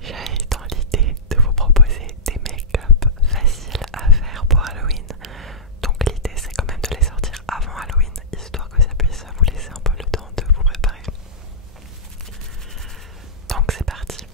J'ai dans l'idée de vous proposer des make-up faciles à faire pour Halloween. Donc l'idée c'est quand même de les sortir avant Halloween, histoire que ça puisse vous laisser un peu le temps de vous préparer. Donc c'est parti.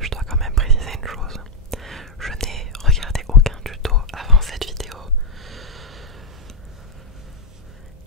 Je dois quand même préciser une chose. Je n'ai regardé aucun tuto avant cette vidéo.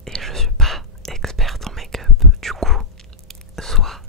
Et je suis pas experte en make-up. Du coup, soit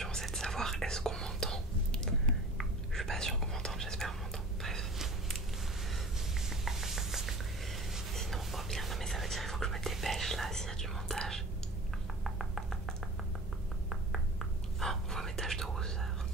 question c'est de savoir est-ce qu'on m'entend. Je suis pas sûre qu'on m'entende, j'espère qu'on m'entend. Bref. Sinon, oh bien, non mais ça veut dire qu'il faut que je me dépêche là s'il y a du montage. Ah, on voit mes taches de rousseur.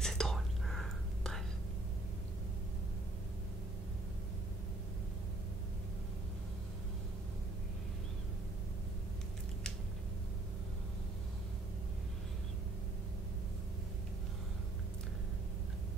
C'est drôle. Bref.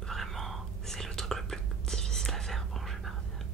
Vraiment, c'est le truc le plus difficile à faire. Bon, je vais partir.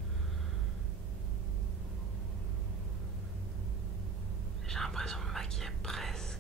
J'ai l'impression de me maquiller presque.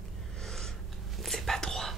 C'est pas droit.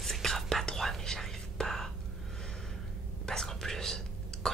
C'est grave pas droit, mais j'arrive pas. Parce qu'en plus, quand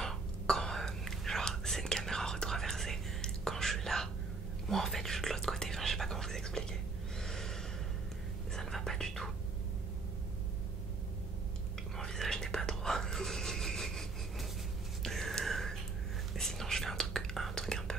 genre c'est une caméra retroversée, quand je suis là, moi en fait je suis de l'autre côté. Enfin, je sais pas comment vous expliquer. Ça ne va pas du tout. Mon visage n'est pas droit. Sinon je fais un truc un peu.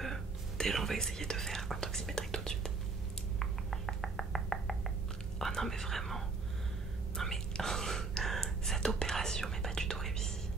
Déjà on va essayer de faire un truc symétrique tout de suite. Oh non mais vraiment. Non mais cette opération n'est pas du tout réussie.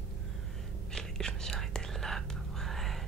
Je me suis arrêtée là à peu près.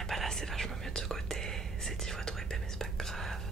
Et bah là c'est vachement mieux de ce côté. C'est 10 fois trop épais mais c'est pas grave.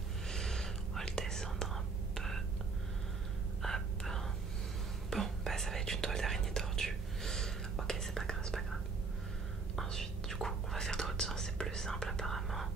On va le descendre un peu. Hop. Bon bah ça va être une toile d'araignée tordue. Ok c'est pas grave, c'est pas grave. Ensuite du coup on va faire de l'autre sens, c'est plus simple apparemment.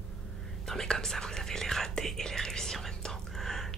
Non mais comme ça vous avez les ratés et les réussis en même temps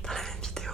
dans la même vidéo.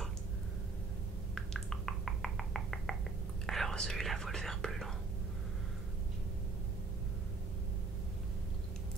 Alors celui-là faut le faire plus long.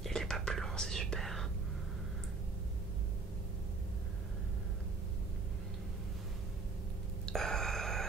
Il est pas plus long, c'est super.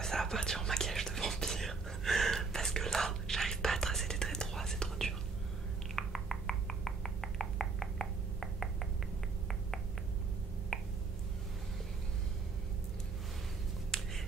Ça va partir en maquillage de vampire. Parce que là, j'arrive pas à tracer des traits droits, c'est trop dur.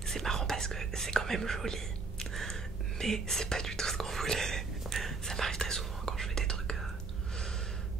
C'est marrant parce que c'est quand même joli. Mais c'est pas du tout ce qu'on voulait. Ça m'arrive très souvent quand je fais des trucs.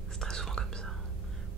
C'est très souvent comme ça.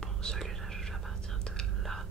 Bon, celui-là, je vais partir de là.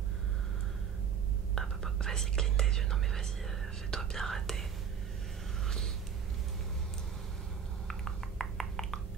Ah bah, vas-y, cligne tes yeux. Non mais vas-y, fais-toi bien rater.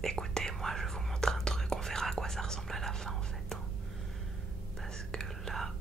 Écoutez, moi je vous montre un truc. On verra à quoi ça ressemble à la fin en fait. Hein. Parce que là...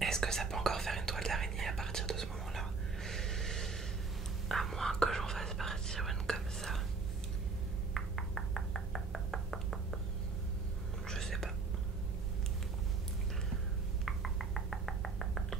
Est-ce que ça peut encore faire une toile d'araignée à partir de ce moment-là? À moins que j'en fasse partir une comme ça. Je sais pas.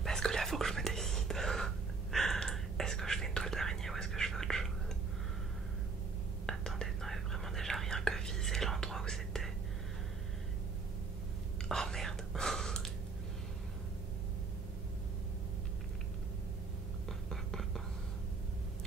Parce que là, faut que je me décide. Est-ce que je fais une toile d'araignée ou est-ce que je fais autre chose? Attendez, non, il y a vraiment déjà rien que viser l'endroit où c'était. Oh merde.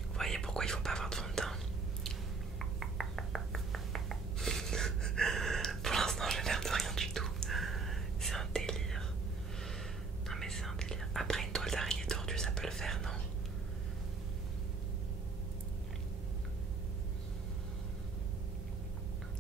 Vous voyez pourquoi il faut pas avoir de fond de teint. Pour l'instant, j'ai l'air de rien du tout. C'est un délire. Non mais c'est un délire. Après une toile d'araignée tordue, ça peut le faire, non?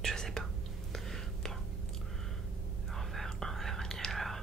Je sais pas. Bon. On va faire un vernis là.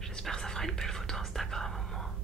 J'espère que ça fera une belle photo Instagram au moins.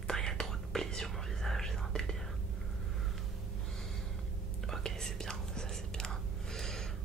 Putain, il y a trop de plis sur mon visage, c'est un délire. Ok, c'est bien, ça c'est bien.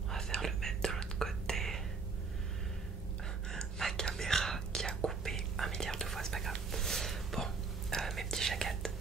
On va faire le mettre de l'autre côté. Ma caméra qui a coupé 1 milliard de fois, c'est pas grave. Bon, mes petits chacates.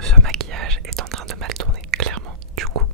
Ce maquillage est en train de mal tourner, clairement. Du coup,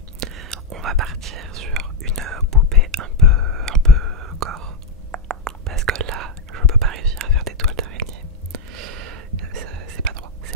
on va partir sur une poupée un peu corps. Parce que là, je peux pas réussir à faire des toiles d'araignée. C'est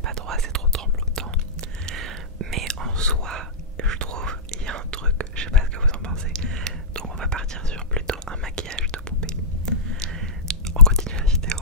pas droit, c'est trop tremblotant. Mais en soi, je trouve il y a un truc, je sais pas ce que vous en pensez. Donc on va partir sur plutôt un maquillage de poupée. On continue la vidéo.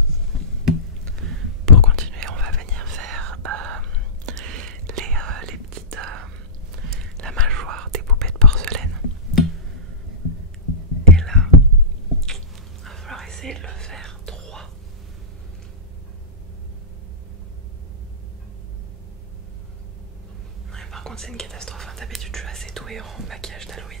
en maquillage d'Halloween.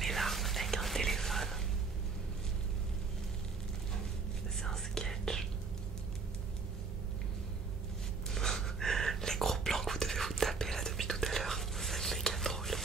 Mais là, avec un téléphone, c'est un sketch. Les gros plans que vous devez vous taper là depuis tout à l'heure, c'est méga drôle.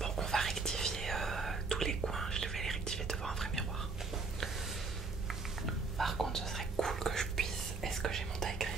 Bon, on va rectifier tous les coins, je vais les rectifier devant un vrai miroir. Par contre, ce serait cool que je puisse. Est-ce que j'ai mon taille-crayon?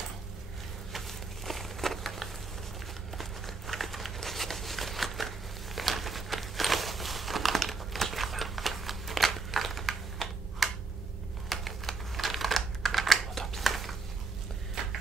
Bon, tant pis.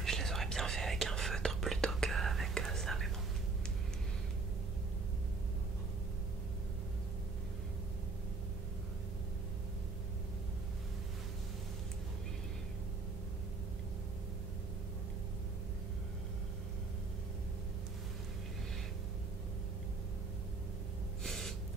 Je les aurais bien fait avec un feutre plutôt qu'avec ça, mais bon.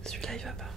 Celui-là il va pas.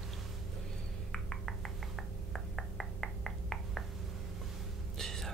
Si ça va.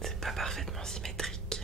C'est pas parfaitement symétrique.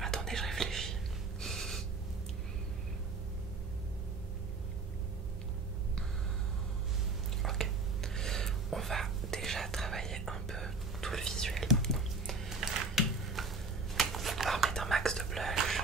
Attendez, je réfléchis. Ok. On va déjà travailler un peu tout le visuel maintenant. On va remettre un max de blush.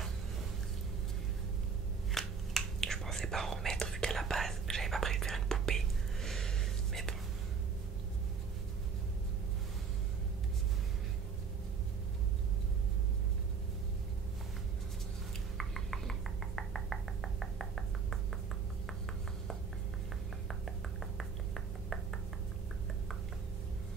Je pensais pas en remettre vu qu'à la base j'avais pas prévu de faire une poupée. Mais bon.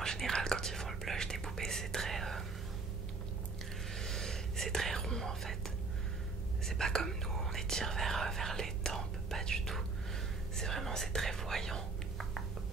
En général, quand ils font le blush des poupées, c'est très rond en fait. C'est pas comme nous, on étire vers les tempes, pas du tout. C'est très voyant.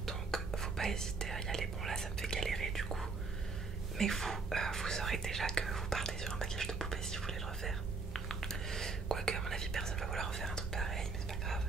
Donc, faut pas hésiter à y aller. Bon, là, ça me fait galérer du coup. Mais vous saurez déjà que vous partez sur un maquillage de poupée si vous voulez le refaire. Quoique, à mon avis, personne va vouloir refaire un truc pareil, mais c'est pas grave.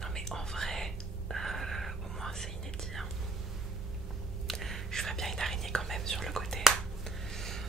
Non, mais en vrai, au moins c'est inédit. Hein. Je ferais bien une araignée quand même sur le côté.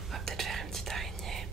On va peut-être faire une petite araignée.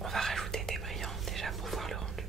On va rajouter des brillants déjà pour voir le rendu.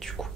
du coup